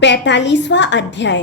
45वां अध्याय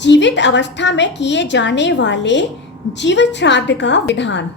जीवित अवस्था में किए जाने वाले जीवित श्राद्ध का विधान।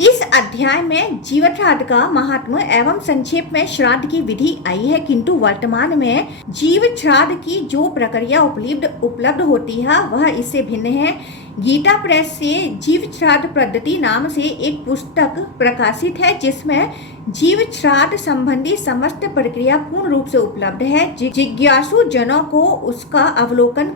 इस अध्याय में जीवित श्राद्ध का महात्म्य एवं संक्षेप में श्राद्ध की विधि आई है, किंतु वर्तमान में जीवित श्राद्ध की जो प्रक्रिया उपलब्ध होती है वह इससे भिन्न है। गीता प्रेस से जीवित श्राद्ध पद्धति नाम से एक पुस्तक प्रकाशित है, जिसमें जीवित श्राद्ध संबंधी समस्त प्रक्रिया पूर्ण रूप से उपलब्ध है। जिज्ञासु जनों को उसका अवलोकन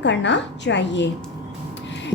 करना चाहिए।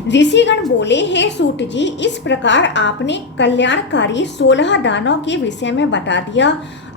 ऋषिगण बोले, हे सूत जी, इस प्रकार आपने कल्याणकारी 16 दानों के विषय में बता दिया।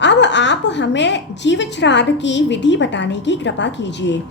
अब आप हमें जीवित श्राद्ध की विधि बताने की कृपा कीजिए।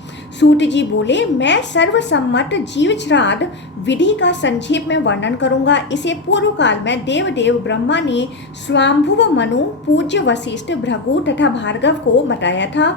सूत जी बोले, मैं सर्वसम्मत जीवित श्राद्ध विधि का संक्षेप में वर्णन करूंगा। इसे पूर्व काल में देवदेव ब्रह्मा ने स्वाम्भुव मनु, पूज्य वशिष्ठ, भृगु तथा भार्गव को बताया था।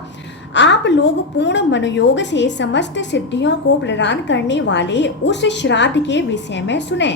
आप लोग पूर्ण मनोयोग से समस्त सिद्धियों को प्रदान करने वाले उस श्राद्ध के विषय में सुने।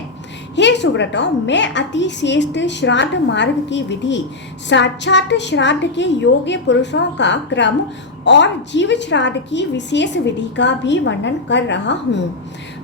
हे सुव्रतों, मैं अति श्रेष्ठ श्राद्ध मार्ग की विधि, साक्षात श्राद्ध के योग्य पुरुषों का क्रम और जीवित श्राद्ध की विशेष विधि का भी वर्णन कर रहा हूँ।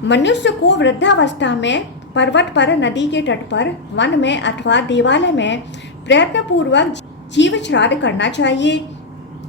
मनुष्य को वृद्धावस्था में पर्वत पर, नदी के तट पर, वन में अथवा देवालय में प्रयत्नपूर्वक जीवित श्राद्ध करना चाहिए।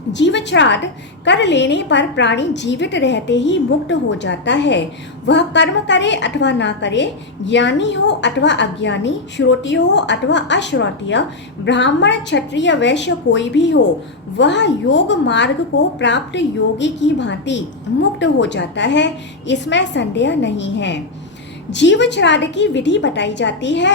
जीवित श्राद्ध कर लेने पर प्राणी जीवित रहते ही मुक्त हो जाता है। वह कर्म करे अथवा ना करे, ज्ञानी हो अथवा अज्ञानी, श्रोतीय हो अथवा अश्रोतीय, ब्राह्मण, क्षत्रिय, वैश्य कोई भी हो, वह योग मार्ग को प्राप्त योगी की भांति मुक्त हो जाता है, इसमें संदेह नहीं है। जीवित श्राद्ध की विधि बताई जाती है।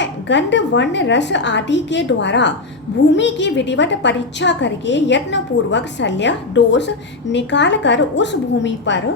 गंध, वर्ण, रस आदि के द्वारा भूमि की विधिवत परीक्षा करके यत्न पूर्वक शल्य दोष निकाल कर उस भूमि पर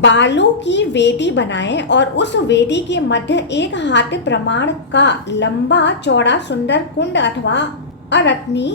बालू की वेदी बनाएं और उस वेदी के मध्य 1 हाथ प्रमाण का लंबा चौड़ा सुंदर कुंड अथवा अरत्नी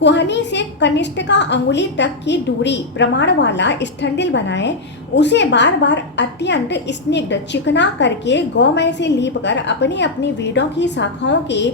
कोहनी से कनिष्ठ अंगुली तक की दूरी प्रमाण वाला स्थंडिल बनाएं। उसे बार बार अत्यंत स्निग्ध चिकना करके गौमय से लीप कर अपनी अपनी वेदों की शाखाओं के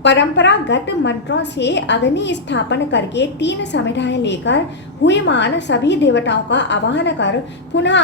परंपरागत मंत्रों से अग्नि स्थापन करके 3 समिधाएं लेकर हुईमान सभी देवताओं का आवाहन कर पुनः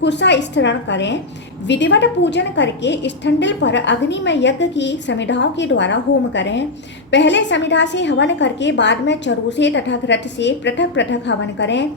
कुशास्तरण करें। विधिवत पूजन करके स्थंडिल पर अग्नि में यज्ञ की समिधाओं के द्वारा होम करें। पहले समिधा से हवन करके बाद में चरु से तथा घृत से पृथक पृथक हवन करें।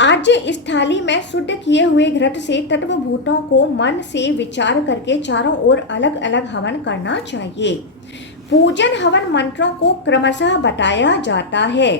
आज इस थाली में शुद्ध किए हुए घृत से तत्वभूतों को मन से विचार करके चारों ओर अलग अलग हवन करना चाहिए। पूजन हवन मंत्रों को क्रमशः बताया जाता है।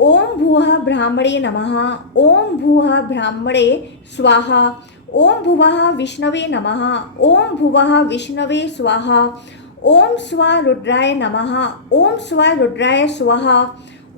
ओम भूः ब्राह्मणे नमः, ओम भूः ब्राह्मणे स्वाहा, ओम भुवः विष्णवे नमः, ओम भुवः विष्णवे स्वाहा, ओम स्व रुद्राय नमः, ओम स्व रुद्राय स्वाहा,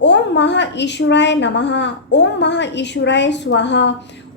ओम महा ईश्वराय नमः, ओम महा ईश्वराय स्वाहा,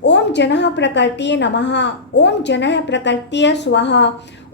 ओम जनः प्रकृते नमः, ओम जनः प्रकृते स्वाहा,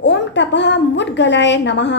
ओम तपः मुद्गलाय नमः,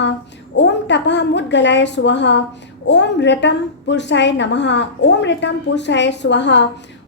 ओम तपः मुद्गलाय स्वाहा, ओम ऋतं पुरुषाय नमः, ओम ऋतं पुरुषाय स्वाहा,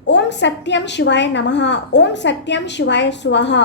ओम सत्यम शिवाय नमः, ओम सत्यम शिवाय स्वाहा,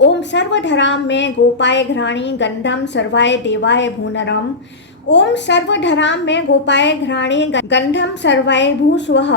ओम सर्वधरां में गोपाय घ्राणी गंधम सर्वाय देवाय भूनरम, ओम सर्वधरां में गोपाय घ्राणे गंधम सर्वाय भूस्वः,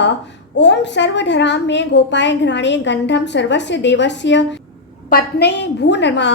ओम सर्वधरां में गोपाय घ्राणे गंधम सर्वस्य देवस्य पत्न्यै भूनमा,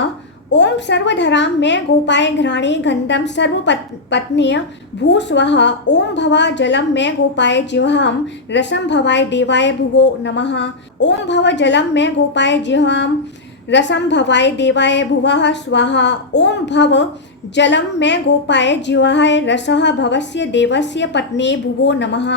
ओम सर्वधरां में गोपाय घ्राणे गंधम सर्वपत्न्य भूस्वः, ओम भवा जलम में गोपाय जिह्वाम रसम भवाय देवाय भुवो नमः, ओम भव जलम में गोपाय जिह्वाम रसम भवाय देवाय भुवः स्वाहा, ओम भव जलम में गोपाय जिह्वाय रसः भवस्य देवस्य पत्ने भुवो नमः,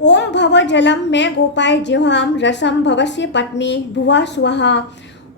ओम भव जलम में गोपाय जिह्वाम रसम भवस्य पत्ने भुवः स्वाहा,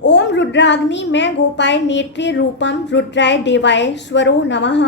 ओम रुद्राग्नि में गोपाय नेत्रे रूपम रुद्राय देवाय स्वरो नमः,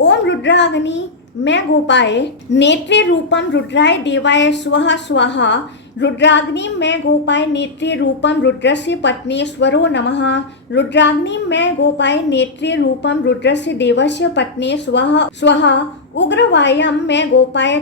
ओम रुद्राग्नि में गोपाय नेत्रे रूपम रुद्राय देवाय स्वः स्वाहा, रुद्राग्नि में गोपाय नेत्रे रूपम रुद्रस्य पत्नी स्वरो नमः, रुद्राग्नि में गोपाय नेत्रे रूपम रुद्रस्य देवस्य पत्नी स्वहा, उग्रवायम में गोपाय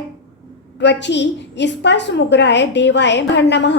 त्वचि स्पर्श मुग्राय देवाय नमः,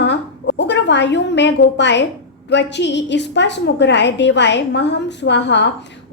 उग्रवायु में गोपाय त्वचि स्पर्श मुग्राय देवाय महम स्वाहा,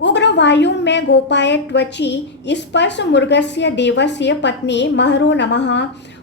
उग्रवायु में गोपाय त्वचि स्पर्श मुर्गस्य देवस्य पत्नी महरो नमः,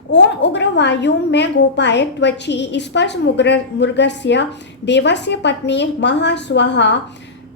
ओम उग्रवायुं में गोपाय त्वचि स्पर्श मुर्गस्य देवस्य पत्नी महा स्वाहा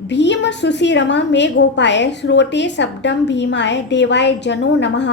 भीम सुशिरम में गोपाय श्रोते शब्दम भीमाय देवाय जनो नमः।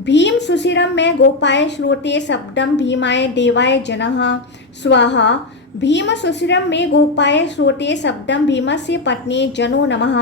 भीम सुशिरम में गोपाय श्रोते शब्दम भीमाय देवाय जनः स्वाहा। भीम सुशिरम में गोपाय श्रोते शब्दम भीमस्य पत्नी जनो नमः।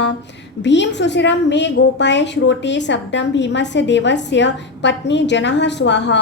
भीम सुशिरम में गोपाय श्रोते शब्दम भीमस्य देवस्य पत्नी जनः स्वाहा।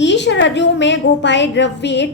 ईश रजो में गोपाय द्रव्ये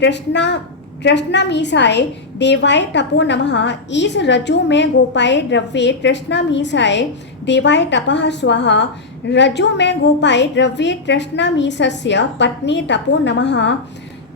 तृष्णामीसाय देवाय तपो नमः। ईश रजो में गोपाय द्रव्ये तृष्णामीसाय देवाय तपः स्वाहा। रजो में गोपाय द्रव्ये तृष्णामीसस्य पत्नी तपो नमः।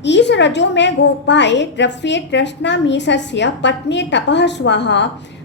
ईश रजो में गोपाय द्रव्ये तृष्णामीसस्य पत्नी तपः स्वाहा।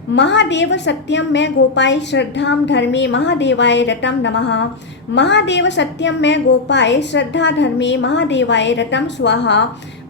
महादेव सत्यम में गोपाय श्रद्धाम धर्मे महादेवाय रतम नमः। महादेव सत्यम में गोपाय श्रद्धा धर्मे महादेवाय रतम स्वाहा।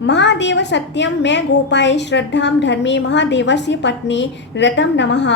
महादेव सत्यम में गोपाय श्रद्धाम धर्मे महादेवस्य पत्नी रतम नमः।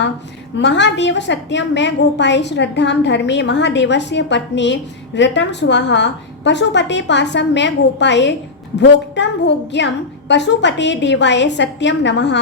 महादेव सत्यम में गोपाय श्रद्धाम धर्मे महादेवस्य पत्नी रतम स्वाहा। पशुपते पासम में गोपाय भोक्तम भोग्यम पशुपते देवाय सत्यम नमः।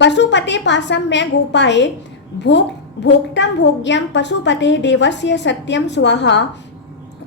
पशुपते पासम में गोपाय भोक्तम भोग्यम पशुपते देवस्य सत्यम स्वाहा।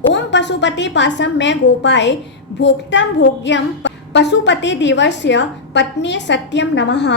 ओम पशुपते पासम में गोपाय भोक्तम भोग्यम पशुपते देवस्य पत्नी सत्यम नमः।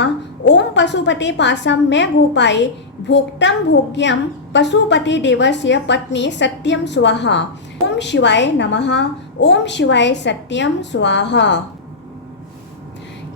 ओम पशुपते पासम में गोपाय भोक्तम भोग्यम पशुपते देवस्य पत्नी सत्यम स्वाहा। ओम शिवाय नमः। ओम शिवाय सत्यम स्वाहा।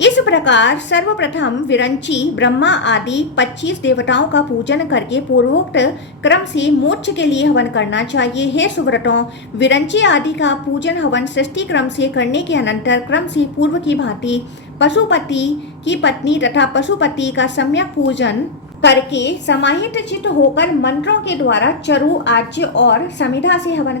इस प्रकार सर्वप्रथम विरंची ब्रह्मा आदि 25 देवताओं का पूजन करके पूर्वोक्त क्रम से मोक्ष के लिए हवन करना चाहिए। हे सुव्रतों, विरंची आदि का पूजन हवन सृष्टि क्रम से करने के अनंतर क्रम से पूर्व की भांति पशुपति की पत्नी तथा पशुपति का सम्यक पूजन करके समाहित चित्त होकर मंत्रों के द्वारा चरु आज्य और समिधा से हवन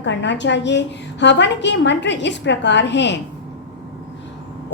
करना चाहिए। हवन के मंत्र इस प्रकार हैं।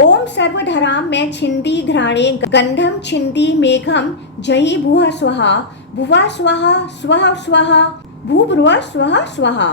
ओम सर्वधराम में छिंदी घ्राणे गंधम छिंदी मेघम जही भुव स्वाहा। भुवा स्वाहा स्वः स्वाहा भूभ्रुव स्वः स्वाहा।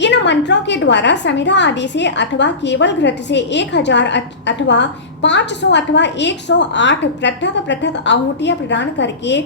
इन मंत्रों के द्वारा समिधा आदि से अथवा केवल घृत से 1000 अथवा 500 अथवा 108 पृथक पृथक आहुतियां प्रदान करके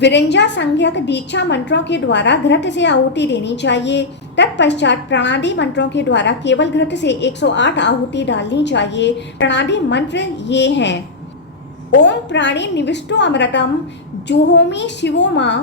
विरंजा संज्ञक दीक्षा मंत्रों के द्वारा घृत से आहुति देनी चाहिए। तत्पश्चात प्राणादि मंत्रों के द्वारा केवल घृत से 108 आहुति डालनी चाहिए। प्राणादि मंत्र ये हैं। ओम प्राणी निविष्टो अमृतम जुहोमि शिवो मां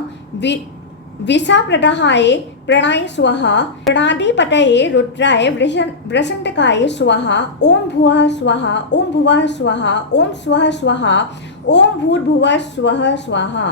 विषा प्रदाहाय प्रणाय स्वाहा। प्रणादिपतये रुद्राय वृषंतकाय स्वाहा। ओम भुवः स्वाहा। ओम भुवः स्वाहा। ओम स्वः स्वाहा। ओम भूर्भुवः स्वः स्वाहा।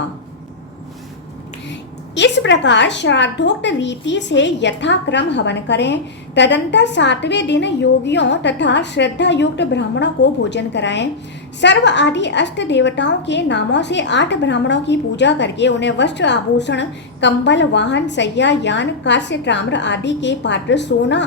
इस प्रकार श्राद्धोक्त रीति से यथाक्रम हवन करें। तदंतर 7वें दिन योगियों तथा श्रद्धा युक्त ब्राह्मणों को भोजन कराएं। सर्व आदि अष्ट देवताओं के नामों से 8 ब्राह्मणों की पूजा करके उन्हें वस्त्र आभूषण कंबल वाहन सैया यान कांस्य ताम्र आदि के पात्र सोना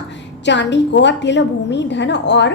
चांदी गौ तिल भूमि धन और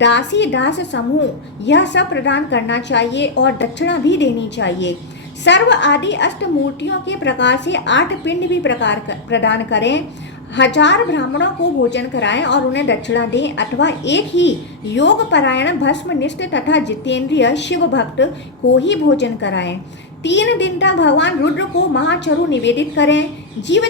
दासी दास समूह यह सब प्रदान करना चाहिए और दक्षिणा भी देनी चाहिए। सर्व आदि अष्ट मूर्तियों के प्रकार से 8 पिंड भी प्रदान करें। 1000 ब्राह्मणों को भोजन कराएं और उन्हें दक्षिणा दें अथवा एक ही योग परायण भस्मनिष्ठ तथा जितेंद्रिय शिव भक्त को ही भोजन कराएं। 3 दिन तक भगवान रुद्र को महाचरु निवेदित करें। जीव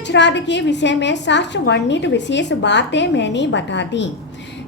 श्राद्ध के विषय में शास्त्र वर्णित विशेष बातें मैंने बता दी।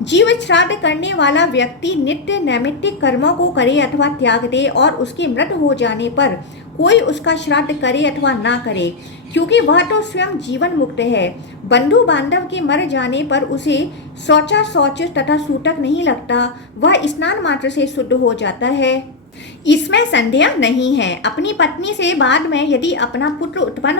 जीव श्राद्ध करने वाला व्यक्ति नित्य नैमित्तिक कर्मों को करे अथवा त्याग दे और उसके मृत हो जाने पर कोई उसका श्राद्ध करे अथवा ना करे, क्योंकि वह तो स्वयं जीवन मुक्त है। बंधु बांधव के मर जाने पर उसे शौच तथा सूतक नहीं लगता, वह स्नान मात्र से शुद्ध हो जाता है, इसमें संदेह नहीं है। अपनी पत्नी से बाद में यदि अपना पुत्र उत्पन्न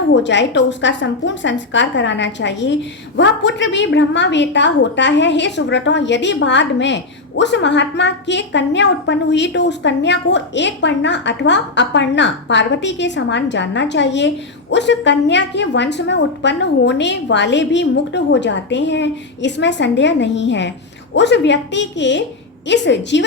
हो जाए तो उसका संपूर्ण संस्कार कराना चाहिए। वह पुत्र भी ब्रह्मावेता होता है। हे सुव्रतों, यदि बाद में उस महात्मा के कन्या उत्पन्न हुई तो उस कन्या को एक पर्णा अथवा अपर्णा पार्वती के समान जानना चाहिए। उस कन्या के वंश में उत्पन्न होने वाले भी मुक्त हो जाते हैं, इसमें संदेह नहीं है। उस व्यक्ति के इस जीव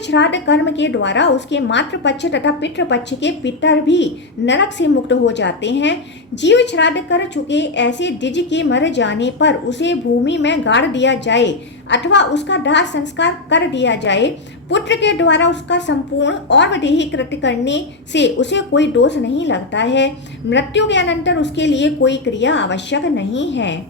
श्राद्ध कर्म के द्वारा उसके मातृपक्ष तथा पितृपक्ष के पितर भी नरक से मुक्त हो जाते हैं। जीव श्राद्ध कर चुके ऐसे द्विज के मर जाने पर उसे भूमि में गाड़ दिया जाए अथवा उसका दाह संस्कार कर दिया जाए। पुत्र के द्वारा उसका संपूर्ण और वदेही कृत्य करने से उसे कोई दोष नहीं लगता है। मृत्यु के अनंतर उसके लिए कोई क्रिया आवश्यक नहीं है।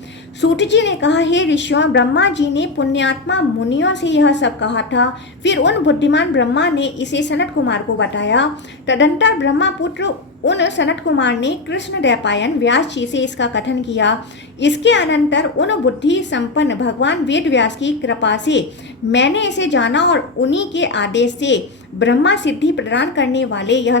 सूत जी ने कहा, हे ऋषियों, ब्रह्मा जी ने पुण्यात्मा मुनियों से यह सब कहा था। फिर उन बुद्धिमान ब्रह्मा ने इसे सनत कुमार को बताया। तदंतर ब्रह्मपुत्र उन सनत कुमार ने कृष्ण द्वैपायन व्यास जी से इसका कथन किया। इसके अनंतर उन बुद्धि संपन्न भगवान वेद व्यास की कृपा से मैंने इसे जाना और उन्हीं के आदेश से ब्रह्मा सिद्धि प्रदान करने वाले यह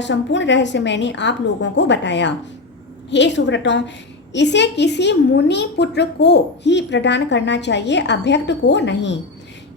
संपूर्ण रहस्य मैंने आप लोगों को बताया। हे सुव्रतों, इसे किसी मुनि पुत्र को ही प्रदान करना चाहिए, अभ्यक्त को नहीं।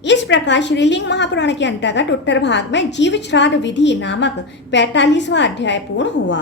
इस प्रकार श्रीलिंग महापुराण के अंतर्गत उत्तर भाग में जीव श्राद्ध विधि नामक 45वां अध्याय पूर्ण हुआ।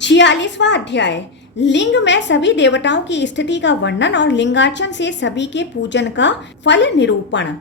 46वां अध्याय लिंग में सभी देवताओं की स्थिति का वर्णन और लिंगार्चन से सभी के पूजन का फल निरूपण।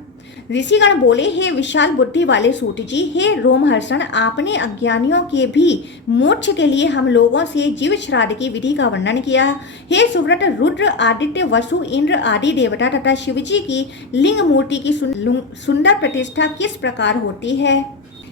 ऋषिगण बोले, हे विशाल बुद्धि वाले सूत जी, हे रोमहर्षण, आपने अज्ञानियों के भी मोक्ष के लिए हम लोगों से जीव श्राद्ध की विधि का वर्णन किया। हे सुव्रत, रुद्र, आदित्य, वसु, इंद्र आदि देवता तथा शिवजी की लिंग मूर्ति की सुंदर प्रतिष्ठा किस प्रकार होती है?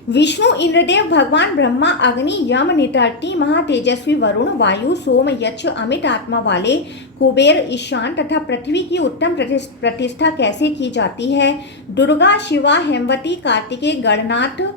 विष्णु, इंद्रदेव, भगवान ब्रह्मा, अग्नि, यम, नितर्ती, महातेजस्वी वरुण, वायु, सोम, यक्ष, अमित आत्मा वाले कुबेर, ईशान तथा पृथ्वी की उत्तम प्रतिष्ठा कैसे की जाती है? दुर्गा, शिवा, हेमवती, कार्तिकेय, गणनाथ,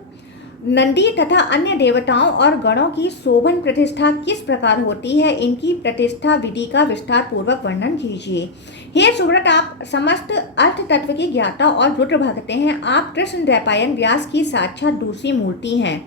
नंदी तथा अन्य देवताओं और गणों की शोभन प्रतिष्ठा किस प्रकार होती है? इनकी प्रतिष्ठा विधि का विस्तार पूर्वक वर्णन कीजिए। हे सुव्रत, आप समस्त अर्थ तत्व के ज्ञाता और रुद्र भक्त हैं। आप कृष्ण द्वैपायन व्यास की साक्षात दूसरी मूर्ति हैं।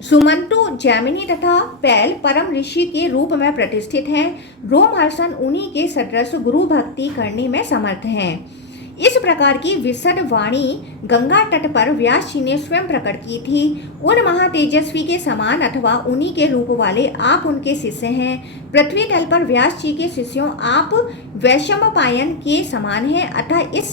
सुमंतु, जैमिनी तथा पैल परम ऋषि के रूप में प्रतिष्ठित हैं। रोमहर्षण उन्हीं के सदृश गुरु भक्ति करने में समर्थ हैं। इस प्रकार की विशद वाणी गंगा तट पर व्यास जी ने स्वयं प्रकट की थी। उन महातेजस्वी के समान अथवा उन्हीं के रूप वाले आप उनके शिष्य हैं। पृथ्वी तल पर व्यास जी के शिष्यों आप वैशंपायन के समान हैं। अतः इस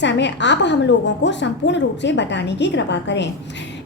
समय आप हम लोगों को संपूर्ण रूप से बताने की कृपा करें।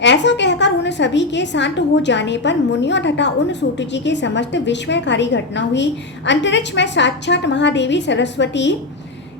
ऐसा कहकर उन सभी के शांत हो जाने पर मुनियों तथा उन सूत जी के समस्त विस्मयकारी घटना हुई। अंतरिक्ष में साक्षात महादेवी सरस्वती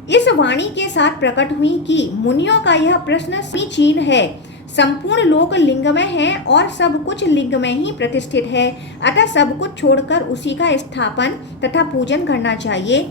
इस वाणी के साथ प्रकट हुई कि मुनियों का यह प्रश्न समीचीन है। संपूर्ण लोक लिंग में है और सब कुछ लिंग में ही प्रतिष्ठित है। अतः सब कुछ छोड़कर उसी का स्थापन तथा पूजन करना चाहिए।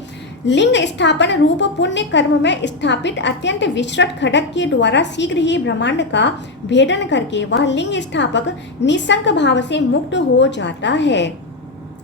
लिंग स्थापन रूप पुण्य कर्म में स्थापित अत्यंत विस्तृत खड्ग के द्वारा शीघ्र ही ब्रह्मांड का भेदन करके वह लिंग स्थापक निसंक भाव से मुक्त हो जाता है।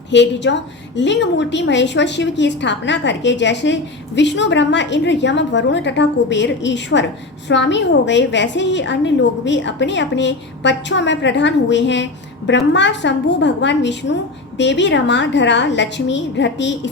हे द्विजों, लिंग मूर्ति महेश्वर शिव की स्थापना करके जैसे विष्णु, ब्रह्मा, इंद्र, यम, वरुण तथा कुबेर ईश्वर स्वामी हो गए, वैसे ही अन्य लोग भी अपने अपने पक्षों में प्रधान हुए हैं। ब्रह्मा, शंभु, भगवान विष्णु, देवी रमा, धरा, लक्ष्मी, धृति,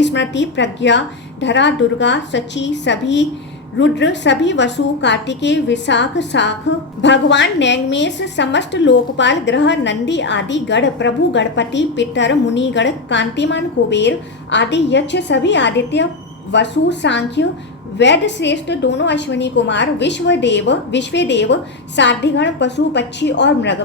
स्मृति, प्रज्ञा, धरा, दुर्गा, सची, सभी रुद्र, सभी वसु, कार्तिकेय, विशाख, शाख, भगवान नैगमेश, समस्त लोकपाल, ग्रह, नंदी आदि गण, प्रभु गणपति, पितर, मुनिगण, कांतिमान कुबेर आदि यक्ष, सभी आदित्य, वसु, सांख्य, वैद श्रेष्ठ, दोनों अश्विनी कुमार, विश्वदेव, साध्यगण, पशु, पक्षी और मृग,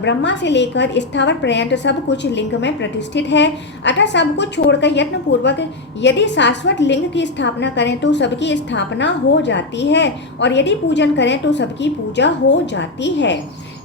ब्रह्मा से लेकर स्थावर पर्यंत सब कुछ लिंग में प्रतिष्ठित है। अतः सब कुछ छोड़कर यत्न पूर्वक यदि शाश्वत लिंग की स्थापना करें तो सबकी स्थापना हो जाती है और यदि पूजन करें तो सबकी पूजा हो जाती है।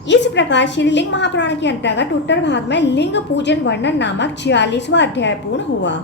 इस प्रकार श्रीलिंग महापुराण के अंतर्गत उत्तर भाग में लिंग पूजन वर्णन नामक 46वां अध्याय पूर्ण हुआ।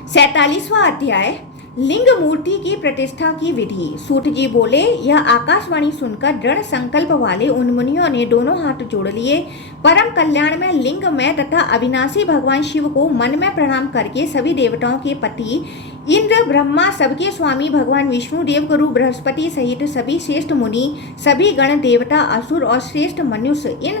47वां अध्याय लिंग मूर्ति की प्रतिष्ठा की विधि। सूत जी बोले, यह आकाशवाणी सुनकर दृढ़ संकल्प वाले उन मुनियों ने दोनों हाथ जोड़ लिए। परम कल्याण में लिंग में तथा अविनाशी भगवान शिव को मन में प्रणाम करके सभी देवताओं के पति इंद्र, ब्रह्मा, सबके स्वामी भगवान विष्णु, देवगुरु बृहस्पति सहित सभी श्रेष्ठ मुनि, सभी गण, देवता, असुर और श्रेष्ठ मनुष्य, इन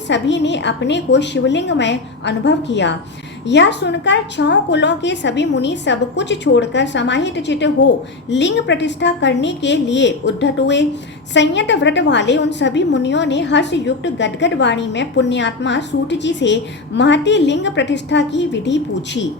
सभी ने अपने को शिवलिंग में अनुभव किया। यह सुनकर 6 कुलों के सभी मुनि सब कुछ छोड़कर समाहित चित्त हो लिंग प्रतिष्ठा करने के लिए उद्धत हुए। संयत व्रत वाले उन सभी मुनियों ने हर्ष युक्त गदगद वाणी में पुण्यात्मा सूत जी से महती लिंग प्रतिष्ठा की विधि पूछी।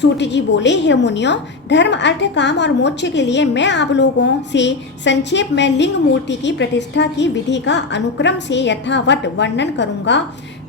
सूत जी बोले, हे मुनियों, धर्म अर्थ काम और मोक्ष के लिए मैं आप लोगों से संक्षेप में लिंग मूर्ति की प्रतिष्ठा की विधि का अनुक्रम से यथावत वर्णन करूंगा।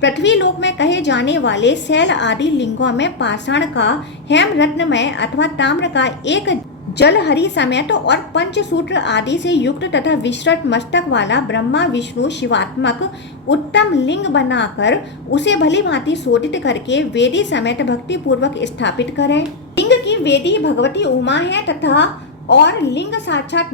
पृथ्वी लोक में कहे जाने वाले शैल आदि लिंगों में पाषाण का, हेम रत्नमय अथवा ताम्र का एक जलहरी समेत और पंचसूत्र आदि से युक्त तथा विस्तृत मस्तक वाला ब्रह्मा विष्णु शिवात्मक उत्तम लिंग बनाकर उसे भली भांति शोधित करके वेदी समेत भक्ति पूर्वक स्थापित करें। लिंग की वेदी भगवती उमा है तथा और लिंग साक्षात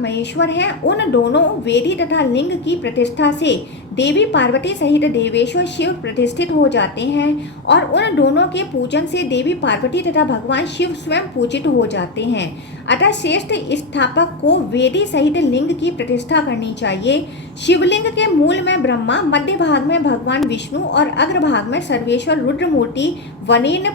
महेश्वर है। उन दोनों वेदी तथा लिंग की प्रतिष्ठा से देवी पार्वती सहित देवेश्वर शिव प्रतिष्ठित हो जाते हैं और उन दोनों के पूजन से देवी पार्वती तथा भगवान शिव स्वयं पूजित हो जाते हैं। अतः श्रेष्ठ स्थापक को वेदी सहित लिंग की प्रतिष्ठा करनी चाहिए। शिवलिंग के मूल में ब्रह्मा, मध्य भाग में भगवान विष्णु और अग्रभाग में सर्वेश्वर रुद्र मूर्ति वनेन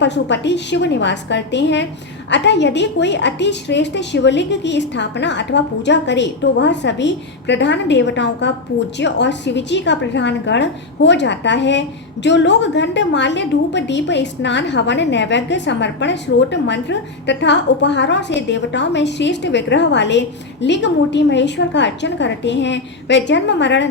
पशुपति शिव निवास करते हैं। अतः यदि कोई अति श्रेष्ठ शिवलिंग की स्थापना अथवा पूजा करे तो वह सभी प्रधान देवताओं का पूज्य और शिवजी का प्रधान गण हो जाता है। जो लोग गंध माल्य धूप दीप स्नान हवन नैवेद्य समर्पण स्रोत मंत्र तथा उपहारों से देवताओं में श्रेष्ठ विग्रह वाले लिंग मूर्ति महेश्वर का अर्चन करते हैं वे जन्म मरण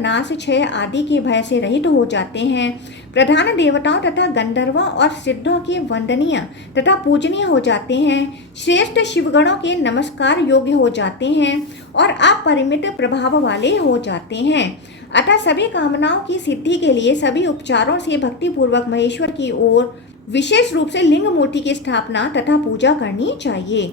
नाश क्षय आदि के भय से रहित हो जाते हैं। प्रधान देवताओं तथा गंधर्वों और सिद्धों के वंदनीय तथा पूजनीय हो जाते हैं। श्रेष्ठ शिवगणों के नमस्कार योग्य हो जाते हैं और अपरिमित प्रभाव वाले हो जाते हैं। अतः सभी कामनाओं की सिद्धि के लिए सभी उपचारों से भक्ति पूर्वक महेश्वर की ओर विशेष रूप से लिंग मूर्ति की स्थापना तथा पूजा करनी चाहिए।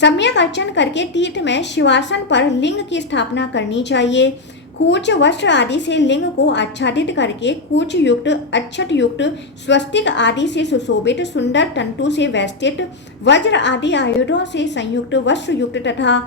सम्यक अर्चन करके तीर्थ में शिवासन पर लिंग की स्थापना करनी चाहिए। कूच वस्त्र आदि से लिंग को आच्छादित करके कूच युक्त अक्षत युक्त स्वस्तिक आदि से सुशोभित सुंदर तंतु से वेष्टित वज्र आदि आयुधों से संयुक्त वस्त्र युक्त तथा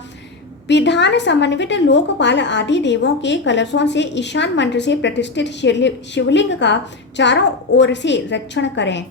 विधान समन्वित लोकपाल आदि देवों के कलशों से ईशान मंत्र से प्रतिष्ठित शिवलिंग का चारों ओर से रक्षण करें।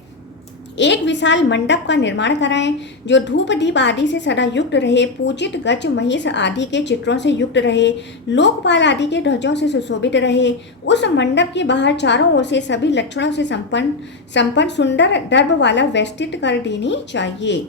एक विशाल मंडप का निर्माण कराएं जो धूप दीप आदि से सदा युक्त रहे, पूजित गज महिष आदि के चित्रों से युक्त रहे, लोकपाल आदि के ध्वजों से सुशोभित रहे। उस मंडप के बाहर चारों ओर से सभी लक्षणों से संपन्न सुंदर दर्भ वाला वेष्टित कर देनी चाहिए।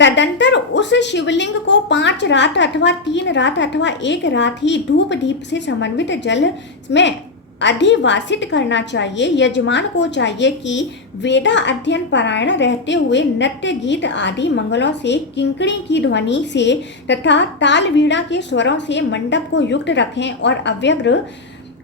तदंतर उस शिवलिंग को 5 रात अथवा 3 रात अथवा 1 रात ही धूप दीप से समन्वित जल में अधिवासित करना चाहिए। यजमान को चाहिए कि वेदा अध्ययन परायण रहते हुए नृत्य गीत आदि मंगलों से, किंकड़ी की ध्वनि से तथा ताल वीणा के स्वरों से मंडप को युक्त रखें और अव्यग्र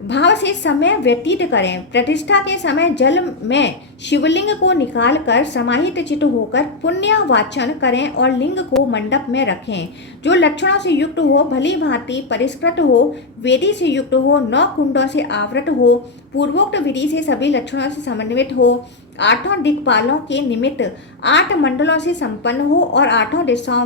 भाव से समय व्यतीत करें। प्रतिष्ठा के समय जल में शिवलिंग को निकालकर समाहित चित्त होकर पुण्य वाचन करें और लिंग को मंडप में रखें जो लक्षणों से युक्त हो, भली भांति परिष्कृत हो, वेदी से युक्त हो, 9 कुंडों से आवृत हो, पूर्वोक्त विधि से सभी लक्षणों से समन्वित हो, 8 दिक्पालों के निमित्त 8 मंडलों से संपन्न हो और 8 दिशाओं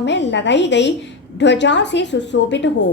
में लगाई गई ध्वजाओं से सुशोभित हो।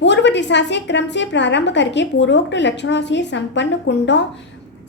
पूर्व दिशा से क्रम से प्रारंभ करके पूर्वोक्त लक्षणों से संपन्न कुंडों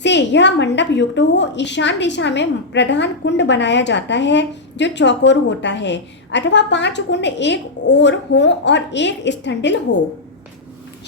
से यह मंडप युक्त हो। ईशान दिशा में प्रधान कुंड बनाया जाता है जो चौकोर होता है अथवा 5 कुंड एक ओर हो और एक स्थंडिल हो।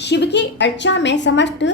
शिव की अर्चा में समस्त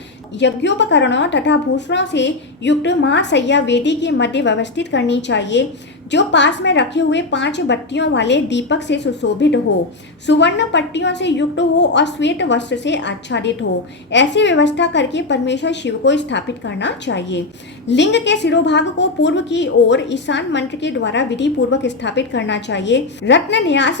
यज्ञोपकरणों तथा भूषणों से युक्त महाशय्या वेदी के मध्य व्यवस्थित करनी चाहिए जो पास में रखे हुए 5 बत्तियों वाले दीपक से सुशोभित हो, सुवर्ण पट्टियों से युक्त हो और श्वेत वस्त्र से आच्छादित हो। ऐसी व्यवस्था करके परमेश्वर शिव को स्थापित करना चाहिए। लिंग के शिरोभाग को पूर्व की ओर ईशान मंत्र के द्वारा विधि पूर्वक स्थापित करना चाहिए। रत्न न्यास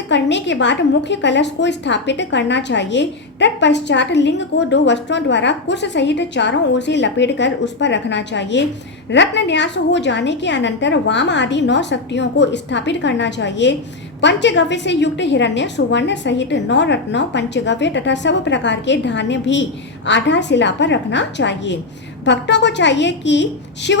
करने के बाद मुख्य कलश को स्थापित करना चाहिए। तत्पश्चात लिंग को 2 वस्त्रों द्वारा कुश सहित चारों ओर से लपेट कर उस पर रखना चाहिए। रत्न न्यास हो जाने के अनंतर वाम आदि 9 शक्तियों को स्थापित करना चाहिए। पंचगव्य से युक्त हिरण्य सुवर्ण सहित 9 रत्नों पंचगव्य तथा सब प्रकार के धान्य भी आधारशिला पर रखना चाहिए। भक्तों को चाहिए कि शिव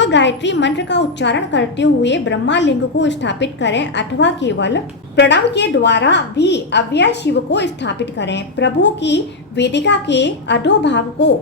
गायत्री मंत्र का उच्चारण करते हुए ब्रह्मा लिंग को स्थापित करें अथवा केवल प्रणव के द्वारा भी अव्यय शिव को स्थापित करें। प्रभु की वेदिका के अधोभाग को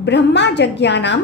ब्रह्मा जज्ञानाम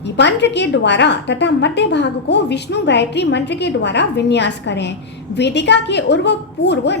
मंत्र के द्वारा तथा मध्य भाग को विष्णु गायत्री मंत्र के द्वारा विन्यास करें। वेदिका के पूर्व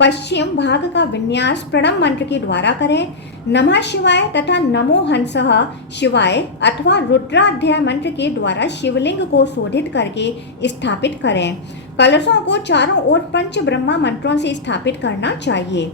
पश्चिम भाग का विन्यास प्रणव मंत्र के द्वारा करें। नमः शिवाय तथा नमो हंसः शिवाय अथवा रुद्राध्याय मंत्र के द्वारा शिवलिंग को शोधित करके स्थापित करें। कलशों को चारों ओर पंच ब्रह्मा मंत्रों से स्थापित करना चाहिए।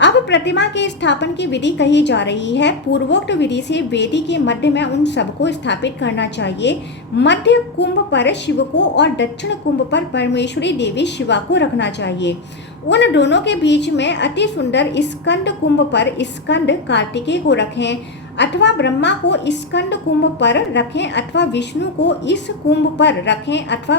अब प्रतिमा के स्थापन की विधि कही जा रही है। पूर्वोक्त विधि से वेदी के मध्य में उन सबको स्थापित करना चाहिए। मध्य कुंभ पर शिव को और दक्षिण कुंभ पर परमेश्वरी देवी शिवा को रखना चाहिए। उन दोनों के बीच में अति सुंदर स्कंद कुंभ पर स्कंद कार्तिकेय को रखें अथवा ब्रह्मा को स्कंद कुंभ पर रखें अथवा विष्णु को इस कुंभ पर रखें अथवा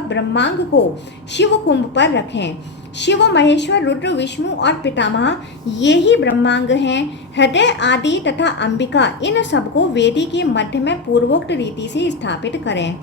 ब्रह्मांग को शिव कुंभ पर रखें। शिव, महेश्वर, रुद्र, विष्णु और पितामह ये ही ब्रह्मांग हैं। हृदय आदि तथा अंबिका इन सबको वेदी के मध्य में पूर्वोक्त रीति से स्थापित करें।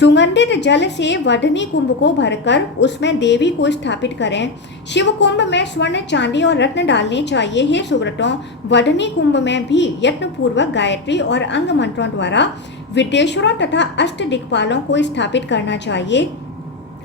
सुगंधित जल से वर्धनी कुंभ को भरकर उसमें देवी को स्थापित करें। शिव कुंभ में स्वर्ण, चांदी और रत्न डालने चाहिए। हे सुव्रतों, वर्धनी कुंभ में भी यत्न पूर्वक गायत्री और अंग मंत्रों द्वारा विदेश्वरों तथा अष्ट दिक्पालों को स्थापित करना चाहिए।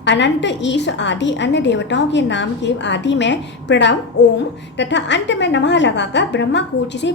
अनंत, ईश आदि अन्य देवताओं के नाम के आदि में प्रणव, ओम तथा अंत में नमः लगाकर ब्रह्मा कूच से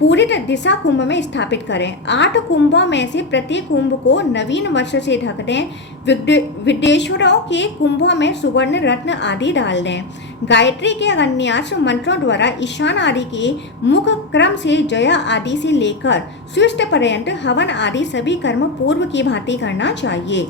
पूरित दिशा कुंभ में स्थापित करें। 8 कुंभों में से प्रत्येक कुंभ को नवीन वर्ष से ढक दें। विदेश्वरों के कुंभों में सुवर्ण, रत्न आदि डाल दें। गायत्री के अन्यास मंत्रों द्वारा ईशान आदि के मुख क्रम से जया आदि से लेकर स्विष्ट पर्यंत हवन आदि सभी कर्म पूर्व की भांति करना चाहिए।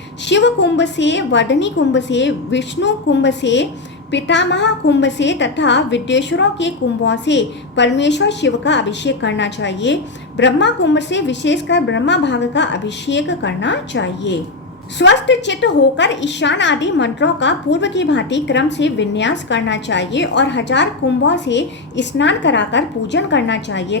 शिव कुंभ से, वर्धनी कुंभ से, विष्णु कुंभ से, पितामह कुंभ से तथा विदेश्वरों के कुंभों से परमेश्वर शिव का अभिषेक करना चाहिए। ब्रह्मा कुंभ से विशेषकर ब्रह्मा भाग का अभिषेक करना चाहिए। स्वस्थ चित्त होकर ईशान आदि मंत्रों का पूर्व की भांति क्रम से विन्यास करना चाहिए और 1000 कुंभों से स्नान कराकर पूजन करना चाहिए।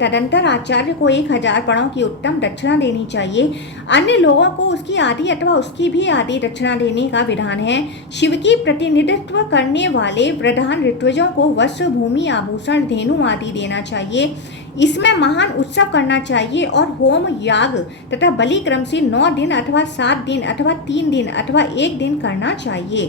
तदंतर आचार्य को 1000 पणों की उत्तम दक्षिणा देनी चाहिए। अन्य लोगों को उसकी आधी अथवा उसकी भी आधी दक्षिणा देने का विधान है। शिव की प्रतिनिधित्व करने वाले प्रधान ऋत्विजों को वस्त्र, भूमि, आभूषण, धेनु आदि देना चाहिए। इसमें महान उत्सव करना चाहिए और होम, याग तथा बलि क्रम से 9 दिन अथवा 7 दिन अथवा 3 दिन अथवा 1 दिन करना चाहिए।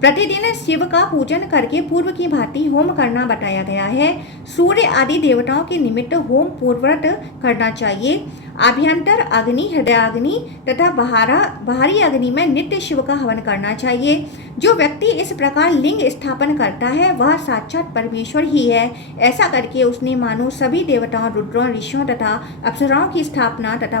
प्रतिदिन शिव का पूजन करके पूर्व की भांति होम करना बताया गया है। सूर्य आदि देवताओं के निमित्त होम पूर्वव्रत करना चाहिए। आभ्यंतर अग्नि, हृदयाग्नि तथा बाहरी अग्नि में नित्य शिव का हवन करना चाहिए। जो व्यक्ति इस प्रकार लिंग स्थापन करता है वह साक्षात परमेश्वर ही है। ऐसा करके उसने मानो सभी देवताओं, रुद्रों, ऋषियों तथा अप्सराओं की स्थापना तथा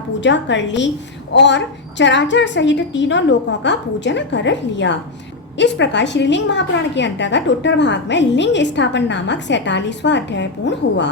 पूजा कर ली और चराचर सहित तीनों लोकों का पूजन कर लिया। इस प्रकार श्रीलिंग महापुराण के अंतर्गत उत्तर भाग में लिंग स्थापन नामक 47वां अध्याय पूर्ण हुआ।